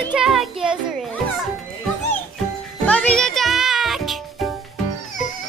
attack! Yes, there is. Puppies attack!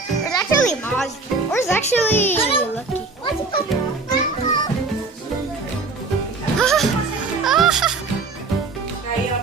There's actually Moz. Or it's actually Lucky. What's a puppy?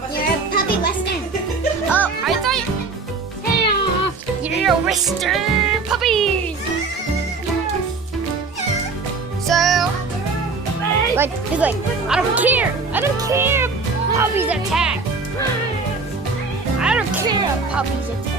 You're a puppy western. Oh, I thought you're a Western puppies. So, like, he's like, I don't care. Puppies attack. I don't care. Puppies attack.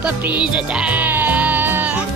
Puppies attack.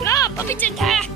No, puppies attack.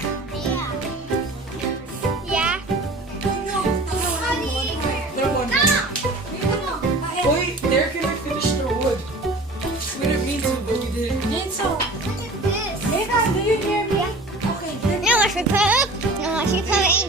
Yeah. Boy, there can I finish the wood? We didn't mean to, but we did. Mega, do you hear me? Okay, Now watch me pup. Now watch me puppy.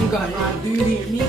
you got it. Do you hear me?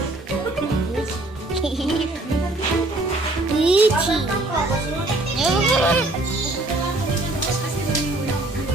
E.T.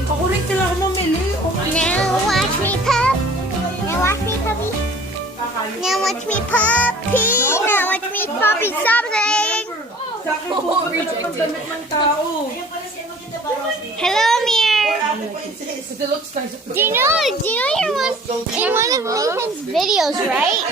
Ako rin kailangan mamili. Now watch me pup. Now watch me puppy. Now watch me puppy. Now watch me puppy something. Sa akin po, ng damit ng tao. Hello, Mir. Because it looks nice. Do you know you're in one of Nathan's videos, right?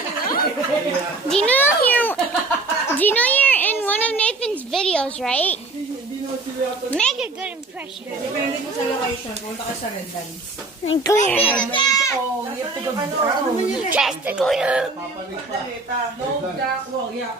Do you know you're in one of Nathan's videos, right? Make a good impression. Depende mo sa location. Punta ka sa Redlands. Clear. Oh, you have to go down. Testically. No, that, well, yeah.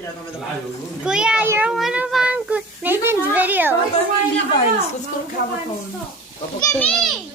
Kuya, you're one of Nathan's videos. Levi's. Let's go to Cavapone. Look at me.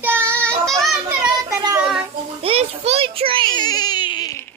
Dun, dun, dun, dun, dun. This is fully trained.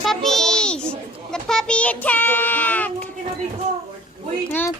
Puppies! The puppy attack! The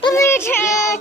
puppy attack!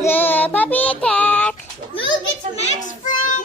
The puppy attack! Look, it's Max from...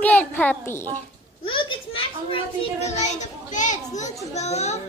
Good puppy. Look, it's Max from Keep Below the Fence. Look, Isabella.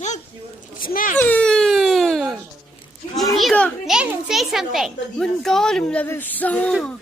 Look, it's Max. Nathan, say something. When God him love his song.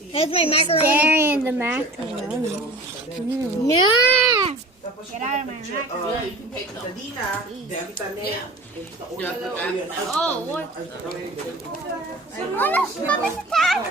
Here's my macaroni. Staring the macaroni. No. Get out of my macaroni. Oh, what? Puppy's attack.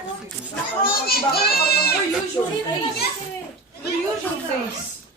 The usual face.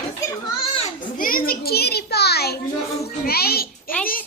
This is a cutie pie, right? Is it?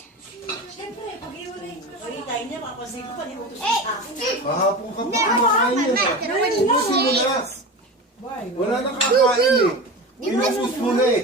Hey, Kahapon ka pa never saw kumakain my yan. mouth. I don't want to Ubus mo eat na. Why? Wala nang kakain eh. Inubos mo na eh.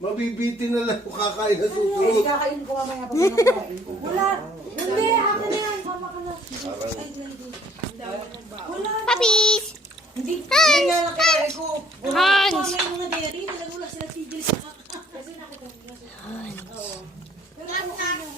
Mabibitin na lang kung kakain na susunod. Kakain ko mamaya pag kumakain. Wala. Hindi, akin na yan. Mama ka na. Wala. Puppies. Hindi. Hindi nga lang kaya ko. Hans!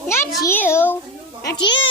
Not you. Not you.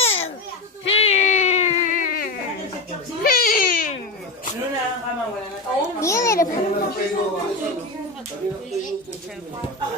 Ano na ang kama? Wala na tayo. You little puppy.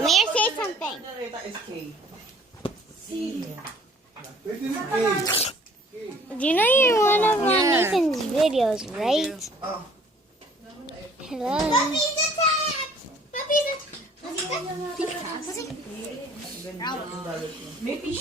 May I say something? Narita is K. Pwede na eh. Do you know you're one of Nathan's videos, right? Hello. Puppies attack! Puppies attack! Maybe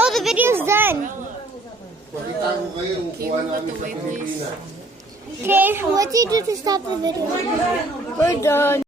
Oh, the video's done. Pakita ko kayo kung kuha namin sa Pilipinas. Okay, what do you do to stop the video? We're done.